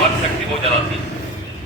मातृशक्ति बहुत ज्यादा थी,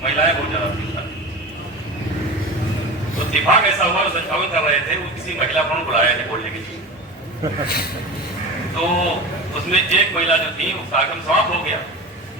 महिलाएं बहुत ज्यादा थी। तो इत्तेफाक ऐसा हुआ, संचालन कर रहे थे, वो किसी महिला को बुलाया थे बोलने के लिए। तो उसमें एक महिला जो थी, वो कार्यक्रम समाप्त हो गया,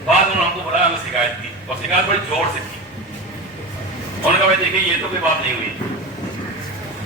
बाद उन्होंने हमको बुलाया, हमें शिकायत की, और शिकायत बड़ी जोर से की। उन्होंने कहा भाई देखिए ये तो कोई बात नहीं हुई,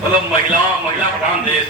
मतलब महिला प्रधान देश,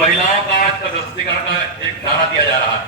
महिलाओं का सशक्तिकरण का एक नारा दिया जा रहा है,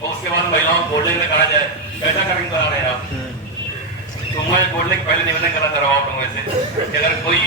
और उसके बाद महिलाओं को बोलने के लिए कहा जाए, कैसा कार्यक्रम करा रहे हैं आप? तो मैं बोलने के पहले निवेदन करना चाह रहा हूँ आप लोगों से कि अगर कोई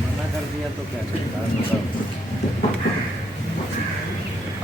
मना कर दिया तो क्या करेगा?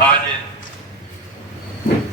आज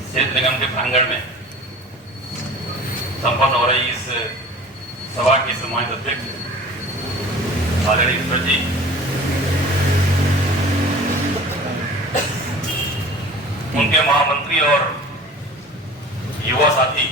क्षेत्र निगम के प्रांगण में संपन्न हो रही इस सभा के सम्मानित अध्यक्ष आदरणीय ईश्वर जी, उनके महामंत्री और युवा साथी,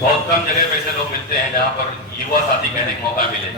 बहुत कम जगह पे ऐसे लोग मिलते हैं जहां पर युवा साथी कहने का मौका मिले।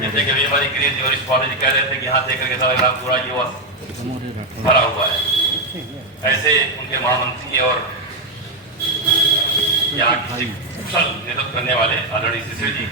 जैसे कि अभी हमारी गिरीश जी और इस कॉलेज कह रहे थे कि यहाँ देख करके पूरा युवा भरा हुआ है, ऐसे उनके महामंत्री और यहाँ की कुशल नेतृत्व करने वाले आदरणीय शिशिर जी,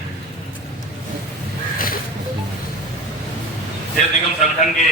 क्षेत्र निगम संगठन के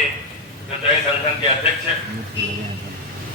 पंचायत संगठन के अध्यक्ष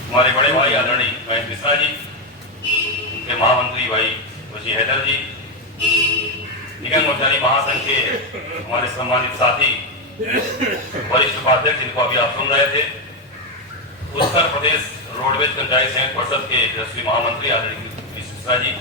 हमारे बड़े भाई आदरणीय महेश मिश्रा जी, उनके महामंत्री भाई वजी हैदर जी, निगम कर्मचारी महासंघ के हमारे सम्मानित साथी वरिष्ठ उपाध्यक्ष जिनको अभी आप सुन रहे थे, उत्तर प्रदेश रोडवेज पंचायत संयुक्त परिषद के यशस्वी महामंत्री आदरणीय मिश्रा जी,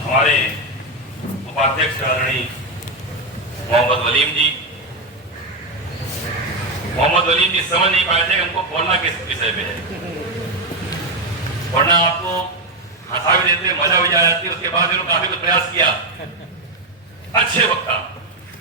हमारे उपाध्यक्ष आदरणीय मोहम्मद वलीम जी। मोहम्मद वलीम जी समझ नहीं पाए थे कि हमको बोलना किस विषय पे है, वरना आपको हंसा भी देते, मजा भी आ जाती, उसके बाद इन्होंने काफी कुछ प्रयास किया। अच्छे वक्ता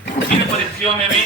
इन परिस्थितियों में भी,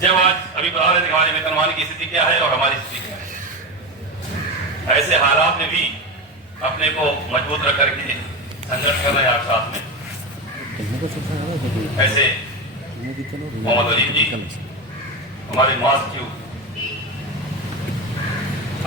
जब आज अभी बता रहे थे हमारे वेतनमान की स्थिति क्या है और हमारी स्थिति क्या है, ऐसे हालात में भी अपने को मजबूत रख करके संघर्ष कर रहे हैं आप साथ में। ऐसे मोहम्मद वलीम जी हमारे महासचिव,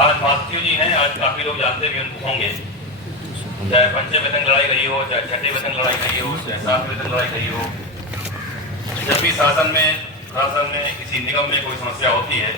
आज महासचिव जी हैं, आज काफी लोग जानते भी उनको होंगे, चाहे पंचम वेतन लड़ाई रही हो, चाहे छठे वेतन लड़ाई रही हो, चाहे सात वेतन लड़ाई रही हो, जब भी शासन में प्रशासन में किसी निगम में कोई समस्या होती है,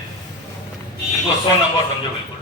इसको 100 नंबर समझो बिल्कुल।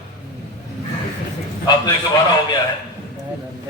अब तो 112 हो गया है,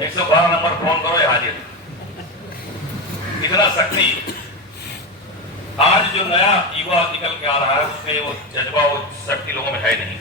112 नंबर फोन करो या हाजिर। इतना शक्ति आज जो नया युवा निकल के आ रहा है, उसमें वो जज्बा, वो शक्ति लोगों में है नहीं।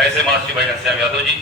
ऐसे महाश्री भाई घनश्याम यादव जी,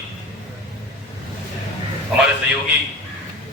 हमारे सहयोगी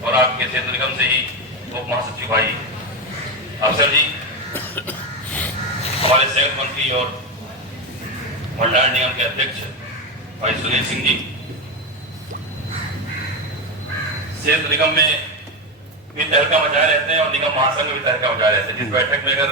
और आपके क्षेत्र निगम से ही उप महासचिव भाई अफसर जी, हमारे संयुक्त मंत्री और भंडार निगम के अध्यक्ष भाई सुनील सिंह जी, क्षेत्र निगम में भी तहलका मचाए रहते हैं और निगम महासंघ में भी तहलका मचाए रहते हैं। जिस बैठक में अगर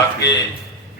आपके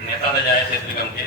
नेता न जाए क्षेत्र निगम के,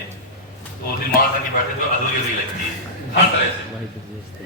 तो उस दिन महासंघ की बैठक तो अधूरी लगती है हर तरह से।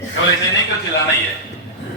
केवल ऐसे नहीं कि चिल्लाना ही है,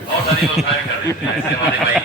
बहुत सारी लोग कार्य कर देते हैं। ऐसे हमारे भाई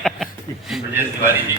ब्रजेश तिवारी जी,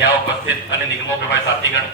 यहाँ उपस्थित अन्य निगमों के भाई साथीगण,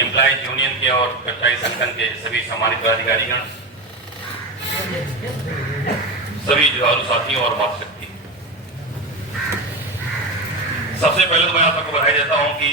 एम्प्लॉइज यूनियन के और कर्मचारी संगठन के सभी सम्मानित पदाधिकारीगण, सभी जुझारू साथियों और मातृशक्ति, सबसे पहले तो मैं आप सबको बधाई देता हूं कि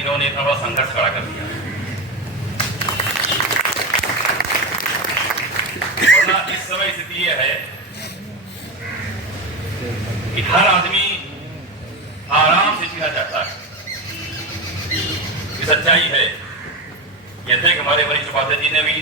इन्होंने इतना बड़ा संघर्ष खड़ा कर दिया। वरना इस समय स्थिति यह है कि हर आदमी आराम से जीना चाहता है। ये सच्चाई है। ये थे कि हमारे वरिष्ठ उपाध्यक्ष जी ने भी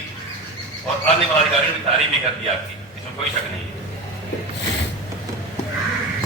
और अन्य पदाधिकारियों ने तारीफ भी कर दिया आपकी, इसमें कोई शक नहीं है।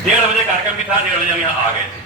1:30 बजे कार्यक्रम भी था, 1:30 बजे हम यहाँ आ गए थे।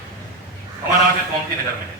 हमारा ऑफिस गोमती नगर में है,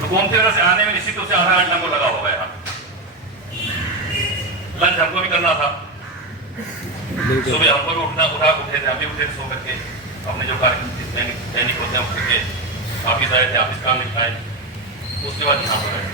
तो गोमती नगर से आने में निश्चित रूप से आधा घंटा हमको लगा होगा। यहाँ लंच हमको भी करना था, सुबह हमको भी उठे थे, हम भी उठे सो करके अपने जो कार्य दैनिक होते हैं उसके ऑफिस आए थे, ऑफिस काम निपटाए, उसके बाद यहाँ पर आए।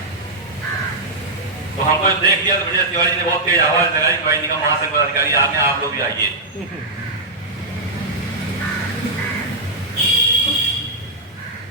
तो हमको देख लिया तो विजय तिवारी जी ने बहुत तेज आवाज लगाई कि भाई निगम महासंघ पदाधिकारी आपने आप लोग भी आइए।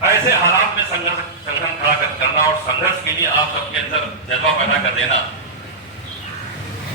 ऐसे हालात में संगठन खड़ा करना और संघर्ष के लिए आप सबके अंदर जज्बा पैदा कर देना,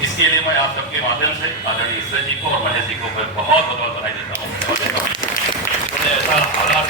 इसके लिए मैं आप सबके माध्यम से आदरणीय ईश्वर जी को और महेश जी को बहुत बहुत बधाई देता हूँ। उन्होंने ऐसा हालात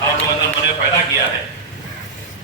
आप लोगों ने मुझे पैदा किया है,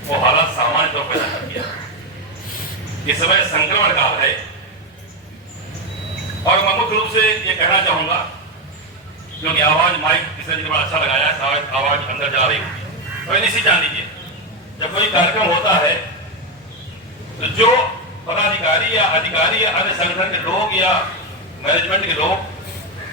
वो हालात सामान्य तौर पर पैदा किया। इस समय संक्रमण काल है और मैं मुख्य रूप से ये कहना चाहूंगा, क्योंकि आवाज माइक किसी ने बड़ा अच्छा लगाया है, आवाज अंदर जा रही होगी। तो निश्चित जान लीजिए, जब कोई कार्यक्रम होता है तो जो पदाधिकारी या अधिकारी या अन्य संगठन के लोग या मैनेजमेंट के लोग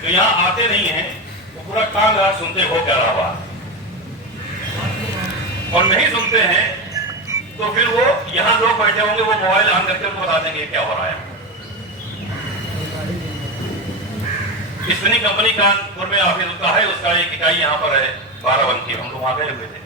जो यहाँ आते नहीं हैं, वो पूरा कान लगा सुनते हो क्या रहा और नहीं सुनते हैं तो फिर वो यहाँ लोग बैठे होंगे, वो मोबाइल ऑन करके उनको बता देंगे क्या हो रहा है। किसनी कंपनी कानपुर में ऑफिस उसका है, उसका एक इकाई यहाँ पर है बाराबंकी, हम लोग वहां गए हुए थे।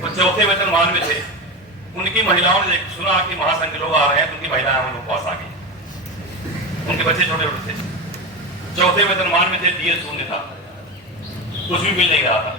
वो चौथे वेतनमान में थे, उनकी महिलाओं ने सुना कि महासंघ के लोग आ रहे हैं तो उनकी महिलाएं हम लोग पास आ गई। उनके बच्चे छोटे छोटे थे, चौथे वेतनमान में थे, डीएस शून्य था, कुछ भी मिल नहीं रहा था।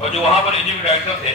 और जो वहां पर एजीपी डायरेक्टर थे,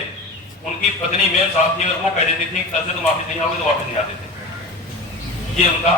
उनकी पत्नी मेल साहब थी और वो कह देती थी कल से तुम वापस नहीं आओगे तो वापस नहीं आते थे। ये उनका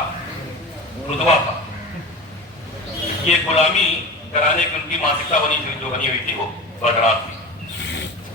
रुतबा था, ये गुलामी कराने की उनकी मानसिकता बनी थी, जो बनी हुई थी वो बरकरार थी।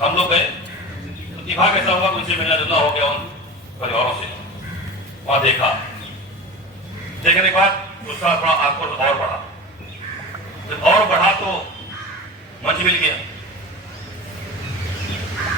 हम लोग गए तो दिमाग ऐसा हुआ, उनसे मिलना जुलना हो गया उन परिवारों से, वहां देखा, देखने के बाद उसका थोड़ा आक्रोश और बढ़ा, जब और बढ़ा तो मंच मिल गया।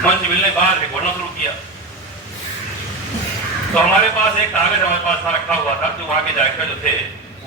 मंच मिलने के बाद रिकॉर्डना शुरू किया तो हमारे पास एक कागज हमारे पास रखा हुआ था, जो वहां के डायरेक्टर जो थे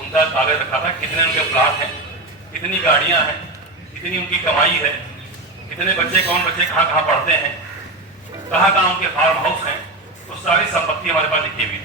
उनका कागज रखा था, कितने उनके प्लाट हैं, कितनी गाड़ियां हैं, कितनी उनकी कमाई है, कितने बच्चे कौन बच्चे कहाँ कहाँ पढ़ते हैं, कहाँ कहाँ उनके फार्म हाउस हैं, तो सारी संपत्ति हमारे पास लिखी हुई थी।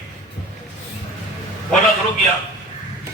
बोलना शुरू किया।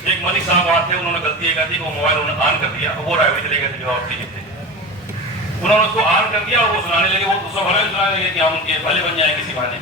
एक मलिक साहब वहां थे, उन्होंने गलती एक थी, वो मोबाइल उन्होंने ऑन कर दिया, वो रायवे चले गए थे जो और चीजें थे, उन्होंने उसको ऑन कर दिया और वो सुनाने लगे, वो दूसरा भले सुनाने लगे कि हम उनके भले बन जाए किसी बहाने।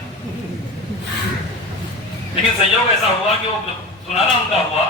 लेकिन संयोग ऐसा हुआ कि वो सुनाना उनका हुआ,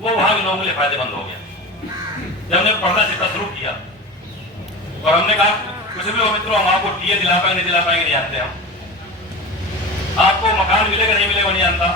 वो वहां के लोगों के लिए फायदेमंद हो गया। जब हमने पढ़ना सीखना शुरू किया और हमने कहा कुछ भी हो मित्रों, हम आपको टीए दिला पाएंगे नहीं दिला पाएंगे नहीं जानते, हम आपको मकान मिलेगा नहीं मिलेगा नहीं जानता,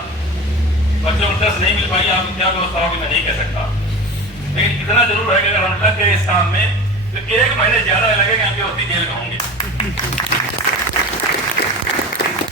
बच्चों को ड्रेस नहीं मिल पाई, आपकी क्या व्यवस्था होगी मैं नहीं कह सकता। लेकिन इतना जरूर है कि अगर हम लग गए इस काम में तो 1 महीने ज्यादा लगेगा, हम व्यवस्थित जेल में होंगे।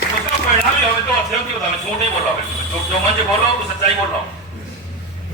उसका परिणाम ही होगा, तो अक्षर की बता, मैं झूठ नहीं बोल रहा हूँ, जो मन से बोल रहा हूँ तो सच्चाई बोल रहा हूँ।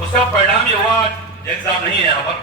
उसका परिणाम ये हुआ, जैसे साहब नहीं है यहाँ पर,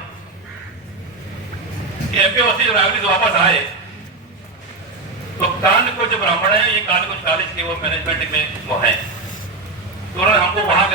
एमपी वस्ती जब रायगढ़ वापस आए तो कांड को जो ब्राह्मण है, ये कांड कुछ कॉलेज के वो मैनेजमेंट में वो है, तो उन्होंने हमको वहां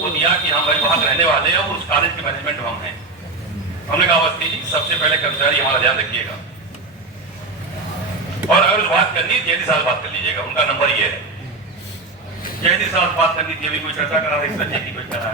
वो दिया कि हम भाई वहां रहने वाले हैं और उस कॉलेज के मैनेजमेंट में हम हैं। हमने कहा अवस्थी जी सबसे पहले कर्मचारी हमारा ध्यान रखिएगा, और अगर बात करनी जयंती साहब बात कर लीजिएगा, उनका नंबर ये है। जयंती साहब बात करनी थी, अभी कोई चर्चा करा रही की कोई करा,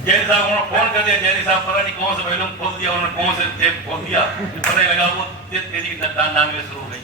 जयंती साहब उन्होंने फोन कर दिया, जयंती साहब पता नहीं कौन से पहले खोल दिया, उन्होंने कौन से टेप खोल दिया, पता लगा वो तेजी की नाम में शुरू हो गई।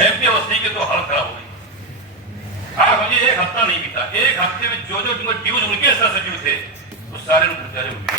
एमपी अवस्थी की तो हालत खराब हो गई। आज मुझे 1 हफ्ता नहीं बीता, 1 हफ्ते में जो जो ड्यूज उनके स्तर से ड्यूज थे वो सारे उनके हुए।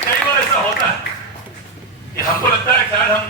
कई बार ऐसा होता है कि हमको लगता है शायद हम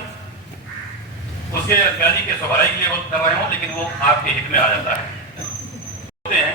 उसके अधिकारी के सफाई के लिए वक्त कर रहे हो, लेकिन वो आपके हित में आ जाता है। होते हैं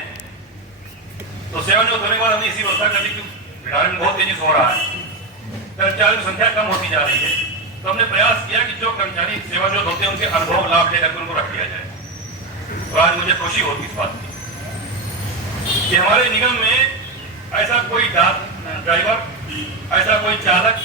तो सेवन जो होने के बाद हमने इसी व्यवस्था कर दी कि रिटायरमेंट बहुत तेजी से हो रहा है, कर्मचारियों की संख्या कम होती जा रही है, तो हमने प्रयास किया कि जो कर्मचारी सेवा जो होते हैं उनके अनुभव लाभ लेकर उनको रख दिया जाए। तो आज मुझे खुशी होगी इस बात की कि हमारे निगम में ऐसा कोई ड्राइवर, ऐसा कोई चालक,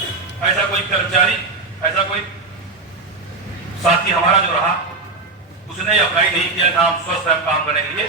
ऐसा कोई कर्मचारी, ऐसा कोई साथी हमारा जो रहा उसने अप्लाई नहीं किया था हम स्वस्थ हम काम करने के लिए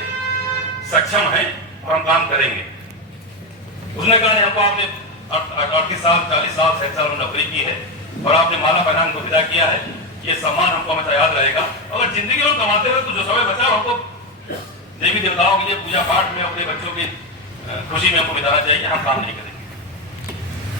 सक्षम हैं और हम काम करेंगे। उसने कहा नहीं, हमको आपने 38 साल 40 साल 60 साल नौकरी की है और आपने माला पहना हमको विदा किया है, ये सम्मान हमको हमेशा याद रहेगा। अगर जिंदगी में कमाते हुए तो जो समय बचा हमको देवी देवताओं के लिए पूजा पाठ में अपने बच्चों की खुशी में हमको बिताना चाहिए, हम काम नहीं करेंगे।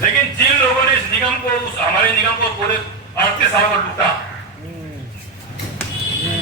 लेकिन जिन लोगों ने इस निगम को, उस हमारे निगम को पूरे 38 साल पर लूटा,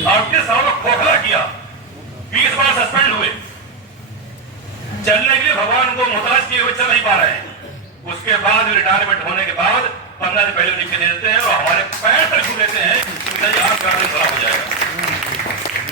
38 सालों खोखला किया, 20 बार सस्पेंड हुए, चलने के लिए भगवान को मोहताज किए हुए चल नहीं पा रहे हैं। उसके बाद रिटायरमेंट होने के बाद 15 दिन पहले लिख के दे देते हैं और हमारे पैर तक छू लेते हैं कि पिताजी आपका दिन खराब हो जाएगा।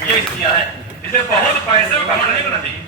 ये स्थितियां हैं, इसे बहुत पैसे में घमंड नहीं करना चाहिए।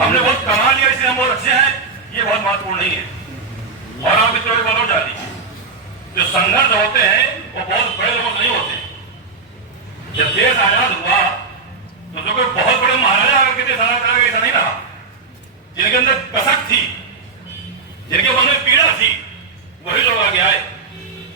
हमने बहुत कमा लिया इसलिए हम बहुत अच्छे हैं, ये बहुत महत्वपूर्ण नहीं है। और आप मित्रों एक बात और जान लीजिए, जो संघर्ष होते हैं वो बहुत बड़े लोगों से नहीं होते। जब देश आजाद हुआ तो जो कोई बहुत बड़े महाराजा आकर के देश आजाद करा, ऐसा नहीं रहा। जिनके अंदर कसक थी, जिनके मन में पीड़ा थी, वही लोग आगे आए,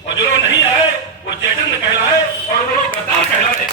और जो लोग नहीं आए वो चैतन्य कहलाए और वो लोग गद्दार कहलाए।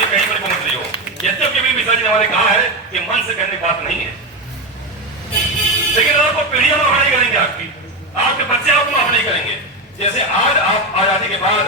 कहीं पर पहुंच रही हो, यद्यपि भी मिश्रा जी ने हमारे कहा है कि मन से कहने की बात नहीं है, लेकिन आपको पीढ़ियां माफ नहीं करेंगे, आपके बच्चे आपको माफ नहीं करेंगे। जैसे आज आप आजादी के बाद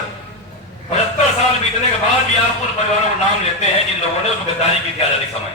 75 साल बीतने के बाद भी आप उन परिवारों को नाम लेते हैं जिन लोगों ने उसको गद्दारी की थी आजादी समय।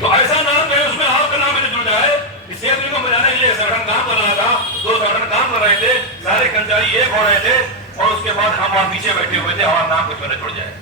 तो ऐसा नाम है उसमें आपका नाम भी जुड़ जाए। सेहत को बचाने के लिए संगठन काम कर रहा था, 2 संगठन काम कर रहे थे, सारे कर्मचारी एक हो रहे थे, और उसके बाद हम वहां पीछे बैठे हुए थे, हमारा नाम कुछ में जुड़ जाए।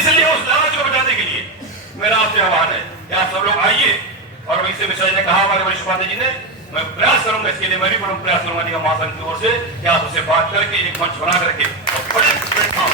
इसलिए उस लालच को बचाने के लिए मेरा आपसे आह्वान है कि आप सब लोग आइए। और वैसे मिश्रा जी ने कहा, हमारे वरिष्ठ उपाध्याय जी ने, मैं प्रयास करूंगा इसके लिए, मैं भी बड़ा प्रयास करूंगा निगम महासंघ की ओर से कि आप उससे बात करके एक मंच बना करके बड़े प्लेटफॉर्म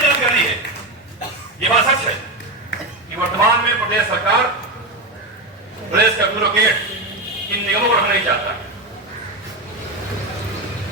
जानकारी है। ये बात सच है कि वर्तमान में प्रदेश सरकार प्रदेश का ब्यूरोक्रेट इन निगमों को रखना नहीं चाहता।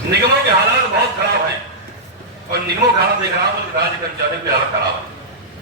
निगमों के हालात बहुत खराब हैं, और निगमों के हालात देख रहा हूं तो राज्य कर्मचारियों की हालत खराब है,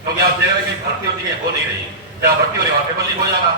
क्योंकि आप देख रहे हैं कि भर्ती होती है, हो नहीं रही, जहां भर्ती हो रही वहां पेपर लीक हो जाएगा।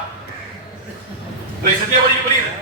तो स्थितियां बड़ी विपरीत है।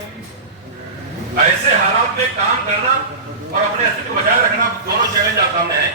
ऐसे हालात में काम करना और अपने अस्तित्व को बचाए रखना, दोनों चैलेंज आप सामने हैं।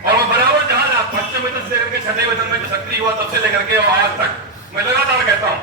और वो बराबर जहां आप 5वें वेतन से लेकर 6वें वेतन में जो सक्रिय हुआ तब से लेकर के आज तक मैं लगातार कहता हूं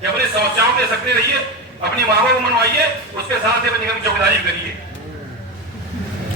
कि अपनी समस्याओं में सक्रिय रहिए, अपनी मांगों को मनवाइए, उसके साथ ही निगम की चौकीदारी करिए।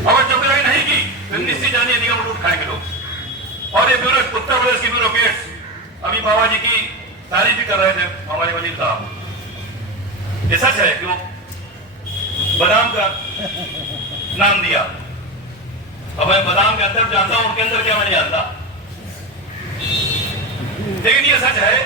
अगर चौकीदारी नहीं की तो निश्चित जानिए निगम लूट खाएंगे लोग। और ये ब्यूरो, उत्तर प्रदेश की ब्यूरोक्रेट्स अभी बाबा जी की तारीफ भी कर रहे थे हमारे वजीर साहब। ये सच है कि वो बादाम का नाम दिया। अब मैं बादाम के अंदर जानता हूं, उनके अंदर क्या मैं नहीं जानता, लेकिन ये सच है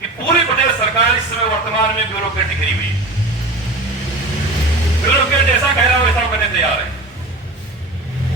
कि पूरी प्रदेश सरकार इस समय वर्तमान में ब्यूरोक्रेट घिरी हुई है। ब्यूरोक्रेट जैसा कह रहा है वैसा करने तैयार है।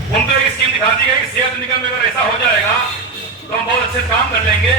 उनको एक स्कीम दिखा दी गई, सेहत निगम में अगर ऐसा हो जाएगा तो हम बहुत अच्छे काम कर लेंगे।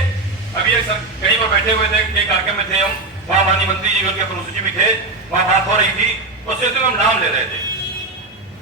अभी कहीं पर बैठे हुए थे, एक कार्यक्रम में थे हम, वहां माननीय मंत्री जी उनके प्रोफेसर जी भी थे, वहां बात हो रही थी, उससे तो हम नाम ले रहे थे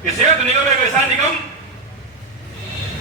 कि सेहत निगम एक ऐसा निगम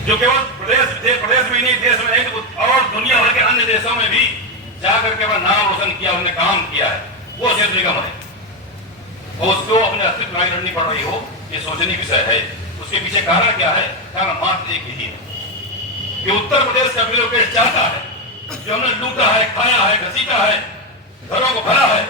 जो केवल प्रदेश में ही नहीं, देश में नहीं और दुनिया भर के अन्य देशों में भी जाकर के नाम रोशन किया, उन्होंने काम किया है, वो सेहत निगम है। और उसको अपने अस्तित्व में लड़नी पड़ रही हो, ये सोचने विषय है। उसके पीछे कारण क्या है? कारण मात्र एक ही है कि उत्तर प्रदेश का ब्यूरोक्रेट चाहता है जो हमने लूटा है, खाया है, घसीटा है, घरों को भरा है,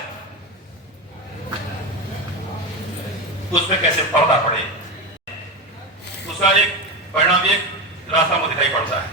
उस पर कैसे पर्दा पड़े, उसका एक परिणाम, एक रास्ता मुझे दिखाई पड़ता है।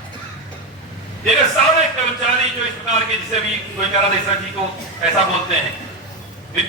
लेकिन सारे कर्मचारी जो इस प्रकार के, जिसे भी कोई करा देशा जी को ऐसा बोलते हैं,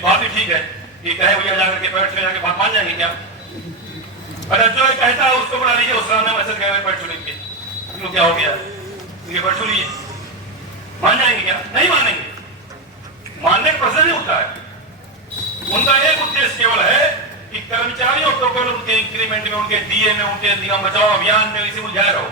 बात भी ठीक है कि कहे भैया जाकर के पैट से जाकर बात मान जाएंगे क्या? अगर जो कहता है उसको बुला लीजिए, उसका नाम मैसेज कहे पैट लीजिए, क्यों क्या हो गया, पैट लीजिए, मान जाएंगे क्या? नहीं मानेंगे। मानने का प्रश्न नहीं उठता है। उनका एक उद्देश्य केवल है कि कर्मचारियों को केवल उनके इंक्रीमेंट में, उनके डीए में, उनके निगम बचाओ अभियान में इसी उलझाए रहो,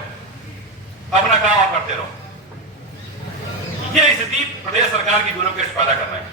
अपना काम आप करते रहो। यह स्थिति प्रदेश सरकार की ब्यूरोक्रेट्स पैदा कर रहे हैं।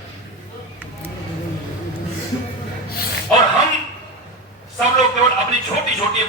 और हम सब लोग केवल अपनी छोटी छोटी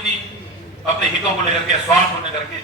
अपने हितों को लेकर के, स्वार्थ को लेकर के,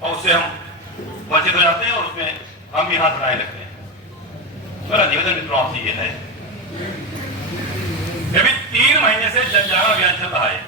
और उससे हम वंचित हो जाते हैं और उसमें हम भी हाथ बनाए लगते हैं। मेरा निवेदन मित्रों आपसे ये है, अभी 3 महीने से जन जागरण अभियान चल रहा है।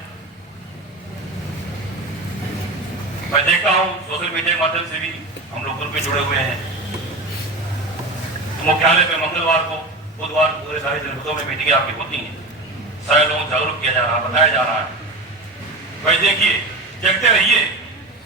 मैं देखता हूं सोशल मीडिया के माध्यम से भी हम लोग ग्रुप में जुड़े हुए हैं। मुख्यालय पे मंगलवार को, बुधवार को पूरे सारे जनपदों में मीटिंगें आपकी होती हैं, सारे लोगों को जागरूक किया जा रहा है, बताया जा रहा है। भाई देखिए, जगते रहिए,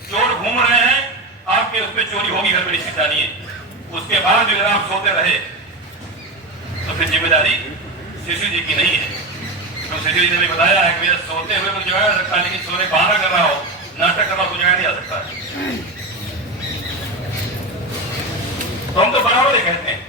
चोर घूम रहे हैं, आपके उस पर चोरी होगी, घर में निश्चित जानिए। उसके बाद भी अगर आप सोते रहे तो फिर जिम्मेदारी शिशु जी की नहीं है, तो सिटी ने भी बताया है कि सोते हुए कोई जगह आ सकता है, लेकिन सोने बहाना कर रहा हो, नाटक कर रहा हो, कोई जगह नहीं आ सकता है। तो हम तो बराबर ही कहते हैं,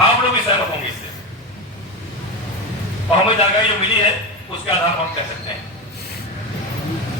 आप लोग भी सहमत होंगे इससे। और हमें जानकारी जो मिली है उसके आधार पर हम कह सकते हैं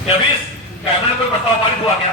कि अभी कैबिनेट कोई प्रस्ताव पारित हुआ क्या?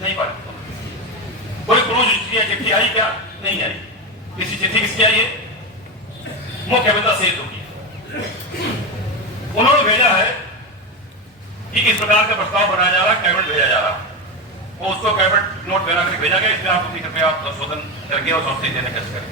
नहीं पारित हुआ। कोई क्रूज चिट्ठी आई क्या? नहीं आई। किसी चिट्ठी किसकी आई है? मुख्यमंत्री सेतु की। उन्होंने भेजा है कि इस प्रकार का प्रस्ताव बनाया जा रहा है, कैबिनेट भेजा जा रहा है, और उसको कैबिनेट नोट बना करके भेजा गया। इसलिए आप अपनी कृपया आप संशोधन करके और संशोधित देने का करें।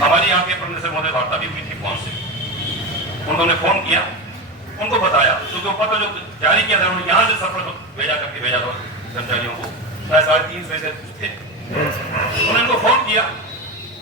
हमारी यहाँ के प्रोफेसर महोदय वार्ता भी हुई थी फोन से, उन्होंने फोन किया, उनको बताया, क्योंकि वो पत्र जो जारी किया था उन्होंने यहाँ से सफर भेजा करके भेजा था कर्मचारियों को, 350 से थे। उन्होंने उनको फोन किया,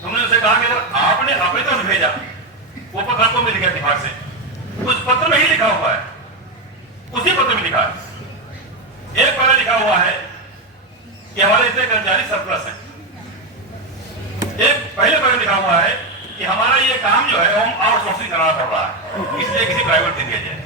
उन्होंने उनसे कहा कि अगर आपने अपने तरफ भेजा, वो पत्र आपको मिल गया दिमाग से, उस पत्र में ही लिखा हुआ है, उसी पत्र में लिखा है, एक पहले लिखा हुआ है कि हमारे इतने कर्मचारी सरप्लस है। एक पहले पहले लिखा हुआ है कि हमारा ये काम जो है हम आउटसोर्सिंग कराना पड़ रहा है, इसलिए किसी प्राइवेट दे दिया जाए।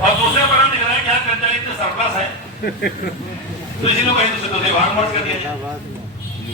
और दूसरे पर लिख रहा है कि यहाँ कर्मचारी इतने सरप्लस है, तो इसी लोग कहीं दूसरे विभाग मर्ज कर दिया जाए।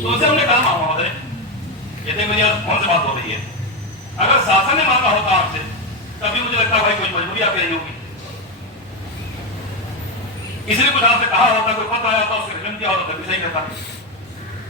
तो उसे हमने कहा महोदय, ये मेरी कौन सी बात हो रही है, अगर शासन ने मांगा होता आपसे तभी मुझे लगता है भाई कोई मजबूरी आपकी नहीं होगी, इसलिए कुछ आपसे कहा होता, कोई पत्र आया होता, उससे रिटर्न किया होता, तभी सही रहता।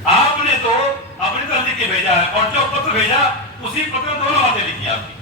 आपने तो अपनी तरफ लिख के भेजा है, और जो पत्र भेजा उसी पत्र में दोनों बातें लिखी आपकी।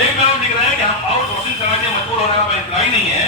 एक में लिख रहे हैं कि हम आउटसोर्सिंग कराने मजबूर हो रहे हैं, एम्प्लॉय नहीं है,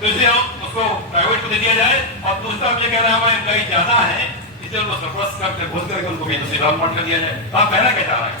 तो इसलिए उसको प्राइवेट को दे दिया जाए, और दूसरा ये कह रहे हैं हमारे एम्प्लॉय ज्यादा है, इसलिए उनको सरप्लस करके घोष करके उनको भी दूसरी डेवलपमेंट कर दिया जाए। तो आप कहना क्या चाह रहे हैं?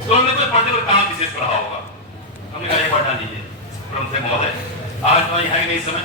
तो उन्होंने कोई पर्टिकुलर काम विशेष पढ़ा होगा, हमने कहा एक बार ध्यान दीजिए प्रमुख महोदय, आज तो है नहीं समय,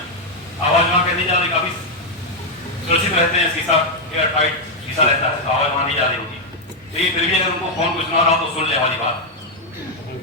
आवाज वहां नहीं जा रही, काफी सुरक्षित रहते हैं, शीशा एयर टाइट शीशा रहता है, तो आवाज वहां नहीं जा रही होगी। लेकिन फिर भी अगर उनको फोन कुछ सुना रहा तो सुन ले हमारी बात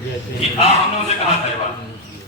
कि हाँ, हमने उनसे कहा था ये बात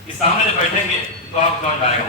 कि सामने जब बैठेंगे तो आप समझ में आएगा।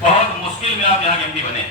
बहुत मुश्किल में आप यहाँ के एमडी बने,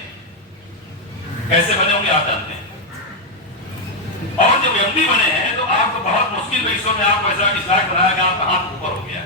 कैसे बने होंगे आप जानते हैं, और जब एमडी बने हैं तो आपको बहुत मुश्किल विषयों में आपको ऐसा डिसाइड बनाया कि आपका हाथ ऊपर हो गया,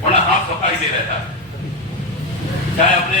वरना हाथ सबका ही रहता है, चाहे अपने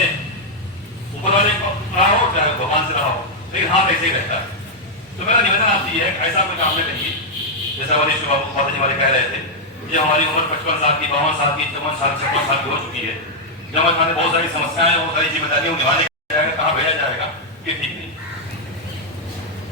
ऊपर वाले को रहा हो चाहे भगवान से रहा हो, लेकिन हाथ ऐसे ही रहता है। तो मेरा निवेदन आपसे ये है कि ऐसा कोई काम में करिए, जैसा वरिष्ठ बाबू फादर जी कह रहे थे, ये हमारी उम्र 55 साल की, 52 साल की, 54 साल, 56 साल की हो चुकी है, जब हमारे बहुत सारी समस्याएं, बहुत सारी जिम्मेदारियों निभाने जाएगा, कहाँ भेजा जाएगा, ये ठीक नहीं।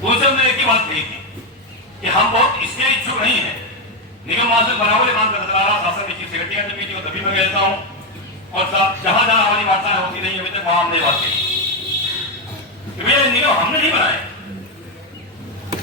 उनसे हमने एक ही बात कही थी कि हम बहुत इसके इच्छुक नहीं है, निगम महाजन बराबर काम करता रहा, शासन की चीफ सेक्रेटरी की मीटिंग तभी मैं कहता हूँ, और जहां जहां हमारी वार्ताएं होती नहीं अभी तक वहां हमने बात की, ये निगम हमने नहीं बनाए,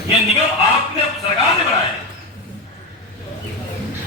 ये निगम आपने सरकार ने बनाए,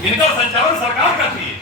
इनका संचालन सरकार करती है।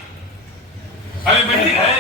अभी बिल्डिंग है,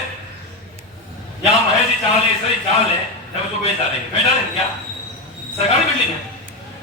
यहाँ महज ही चाल है, सही चाल है, जब उसको बेच डालेंगे, बेच डालेंगे क्या? सरकारी बिल्डिंग है,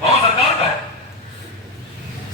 भवन सरकार का है,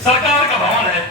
सरकार का भवन है,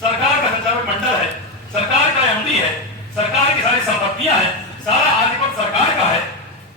सरकार का संचालक मंडल है, सरकार का एमडी है, सरकार की सारी संपत्तियां हैं, सारा आधिपत्य सरकार का है,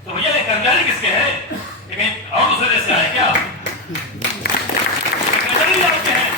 तो भैया ये कर्मचारी किसके हैं? कहीं और दूसरे देश से आए क्या? कर्मचारी आपके हैं,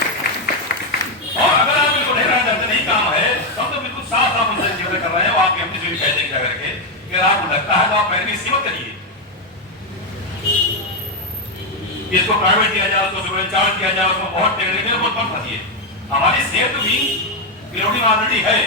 और अगर आप इनको नहीं रहना चाहते, नहीं काम है, तब तो बिल्कुल साफ साफ उनसे जिक्र कर रहे हैं, आपके एमडी से भी कहते हैं करके कि अगर आपको लगता है तो आप पहले सीमित करिए, इसको प्राइवेट दिया जाए, उसको सुपर चार्ज किया जाए, उसको बहुत टेक्निकल बहुत कम फंसिए। हमारी सेहत भी विरोधी ऑलरेडी है,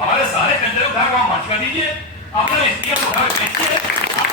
हमारे सारे कंजर उठा कर मंच कर दीजिए, अपना स्टीयर उठा कर बेचिए, आप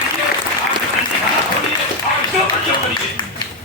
कीजिए, आप खाना खोलिए और इसको प्रयोग करिए।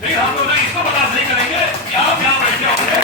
लेकिन हम लोग इसको बर्दाश्त नहीं करेंगे कि आप यहाँ बैठे होंगे,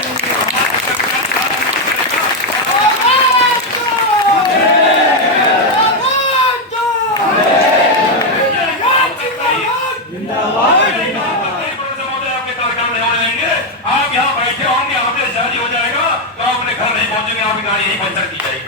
आप यहाँ बैठे होंगे, आपने शादी हो जाएगा तो आप अपने घर नहीं पहुंचेंगे, आपकी गाड़ी यही पंचर की जाएगी।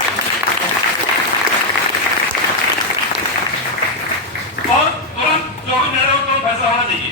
और तुरंत 24 घंटे में तुरंत फैसला होना चाहिए,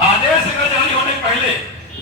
आदेश जारी होने के पहले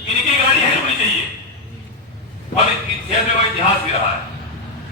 इनकी गाड़ी है होनी चाहिए। और शहर में इतिहास भी रहा है,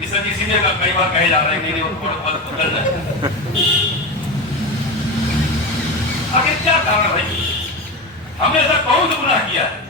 इस इसीलिए कई बार कहे जा रहे हैं आगे क्या कारण भाई, हमने ऐसा कौन सा गुनाह किया है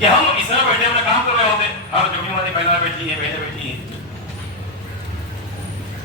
कि हम इस तरह बैठे अपना काम कर रहे होते, अब जो भी हमारी महिला बैठी है, बहनें बैठी हैं,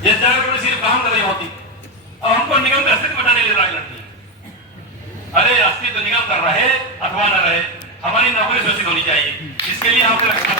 ये जगह सिर्फ काम कर रही होती, अब हमको निगम का अस्तित्व बताने ले रहा है लड़की। अरे अस्तित्व निगम कर रहे अथवा न रहे, हमारी नौकरी सुरक्षित होनी चाहिए, इसके लिए आपको रखना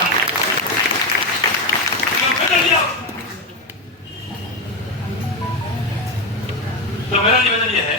तो मेरा निवेदन यह है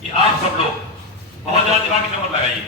कि आप सब लोग बहुत ज्यादा दिमाग की चौकट लगाइए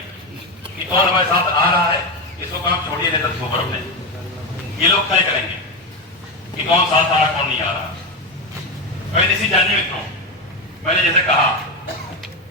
कि कौन हमारे साथ आ रहा है, इसको काम छोड़िए, नहीं तो ऊपर अपने ये लोग तय करेंगे कि कौन साथ आ रहा कौन नहीं आ रहा। और इसी जानने मित्रों, मैंने जैसे कहा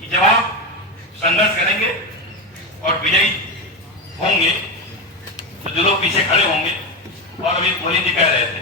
कि जब आप संघर्ष करेंगे और विजयी होंगे तो जो लोग पीछे खड़े होंगे, और अभी मोदी जी कह रहे थे,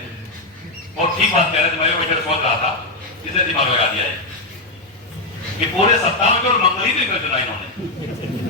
बहुत ठीक बात कह रहे थे, मैं बैठे सोच रहा था, इसे दिमाग लगा दिया है कि पूरे सप्ताह में केवल मंगल ही दिन चुना इन्होंने,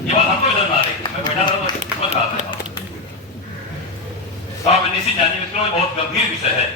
ये बात हमको समझ आ रही थी, मैं बैठा था तो समझ रहा था। तो आप निश्चित जानिए मित्रों, बहुत गंभीर विषय है,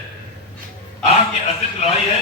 आपकी अस्तित्व लड़ाई है,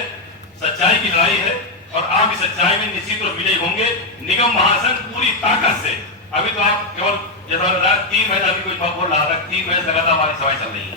सच्चाई की लड़ाई है, और आप इस सच्चाई में निश्चित रूप विजयी होंगे। निगम महासंघ पूरी ताकत से, अभी तो आप केवल जैसा 3 महीने अभी कोई बोल रहा था, 3 महीने लगातार हमारी सभाएं चल रही है,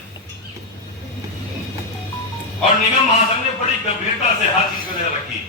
और निगम महासंघ ने बड़ी गंभीरता से हर चीज को नजर रखी,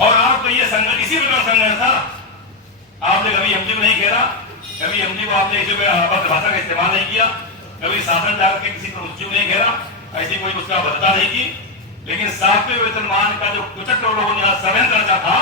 और आपको ये संघर्ष इसी प्रकार संघर्ष था। आपने कभी एमजी को नहीं घेरा, कभी एमजी को आपने इसी भाषा का इस्तेमाल नहीं किया, कभी शासन जाकर के किसी को रुचि नहीं घेरा, ऐसी कोई उसका भद्रता नहीं की, लेकिन 7वें वेतनमान का जो कुचक्र लोगों ने षड्यंत्र रचा था,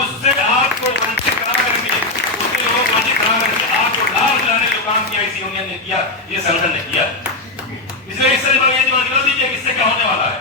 उससे आपको वंचित करा करके, उससे लोग वंचित करा करके आपको लाभ दिलाने जो काम किया इसी यूनियन ने किया, ये संगठन ने किया। इसलिए इससे ये दिमाग दिला दीजिए कि इससे क्या होने वाला है।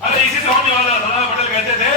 अरे इसी से होने वाला है। सरदार पटेल कहते थे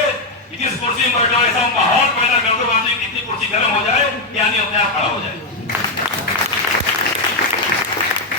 कि जिस कुर्सी में बैठो ऐसा माहौल पैदा कर दो कि कितनी कुर्सी गर्म हो जाए कि आदमी अपने आप खड़ा हो जाए।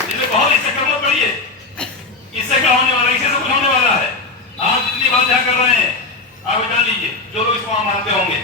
इसलिए बहुत इससे कर्म पड़िए, इससे क्या होने वाला है, इससे सब होने वाला है। आप जितनी बात यहाँ कर रहे हैं, आप जान लीजिए, जो लोग इसको आप मानते होंगे,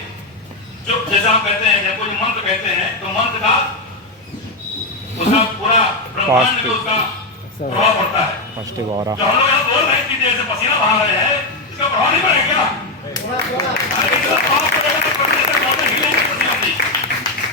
जो जैसा हम कहते हैं, जब कोई मंत्र कहते हैं तो मंत्र का उसका पूरा ब्रह्मांड में उसका प्रभाव पड़ता है। जो हम लोग यहाँ बोल रहे हैं कि जैसे पसीना बहा रहे हैं, इसका प्रभाव नहीं पड़ेगा क्या? प्रभाव पड़ेगा तो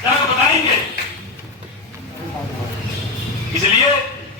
क्या बताएंगे? इसलिए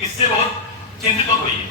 इससे बहुत चिंतित मत होइए।